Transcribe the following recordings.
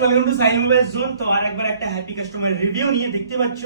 Welcome to সাইল mobile zone. তো আর একবার একটা হ্যাপি কাস্টমার রিভিউ নিয়ে দেখতে পাচ্ছ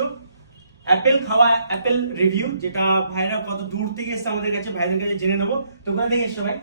অ্যাপেল খাওয়া অ্যাপেল রিভিউ, যেটা ভাইরা কত দূর থেকে এসে আমাদের কাছে, ভাইদের কাছে জেনে নেবো। তো কোথা থেকে এসছো ভাই?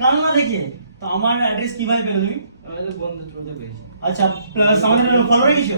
কালনা থেকে। তো আমার অ্যাড্রেস কিভাবে পেলে তুমি? আমাদের বন্ধু থ্রুতে পেয়েছি। আচ্ছা, প্লাস আমাদের ফলো রেখেছো?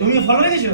তুমি ফলো রেখেছো?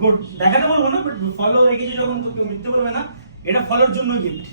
গুড। দেখাতে বলবো না, বাট ফলো রেখেছো যখন তো কেউ মিথ্যে বলবে না। এটা ফলোর জন্য গিফট,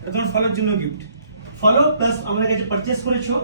এটা তোমার ফলোর জন্য গিফট। ফলো প্লাস আমাদের কাছে পারচেজ করেছো,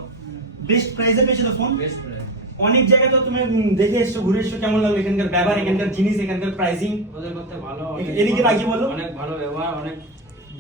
বেস্ট প্রাইসে পেয়েছো তো ফোন। Best price. অনেক জায়গায় তো তুমি দেখে এসছো, ঘুরে এসছো, কেমন লাগলো এখানকার ব্যবহার, এখানকার জিনিস, এখানকার প্রাইসিং? ওদের করতে ভালো, এদিকে রাখি বলো। অনেক ভালো ব্যবহার, অনেক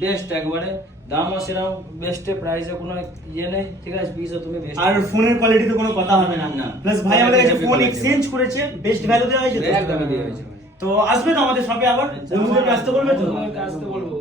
বেস্ট একবারে। দামও সেরকম বেস্টে, প্রাইসে কোনো ইয়ে নেই, ঠিক আছে? পিসও তুমি বেস্ট। আর ফোনের কোয়ালিটিতে কোনো কথা হবে না। না। প্লাস ভাই আমাদের কাছে ফোন এক্সচেঞ্জ করেছে, বেস্ট ভ্যালু দেওয়া হয়েছে তো? একদম দিয়ে হয়েছে ভাই। তো আসবে তো আমাদের শপে আবার, বন্ধুদেরকে আসতে বলবে তো? বন্ধুদেরকে আসতে বলবো।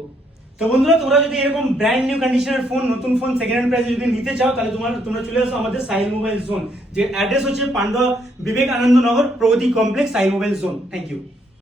তো বন্ধুরা, তোমরা যদি এরকম ব্র্যান্ড নিউ কন্ডিশনের ফোন, নতুন ফোন সেকেন্ড হ্যান্ড প্রাইসে যদি নিতে চাও, তাহলে তোমরা চলে আসো আমাদের সাইল মোবাইল জোন, যে অ্যাড্রেস হচ্ছে পান্ডুয়া বিবেকানন্দ নগর, প্রগতি complex, Sail mobile zone. Thank you.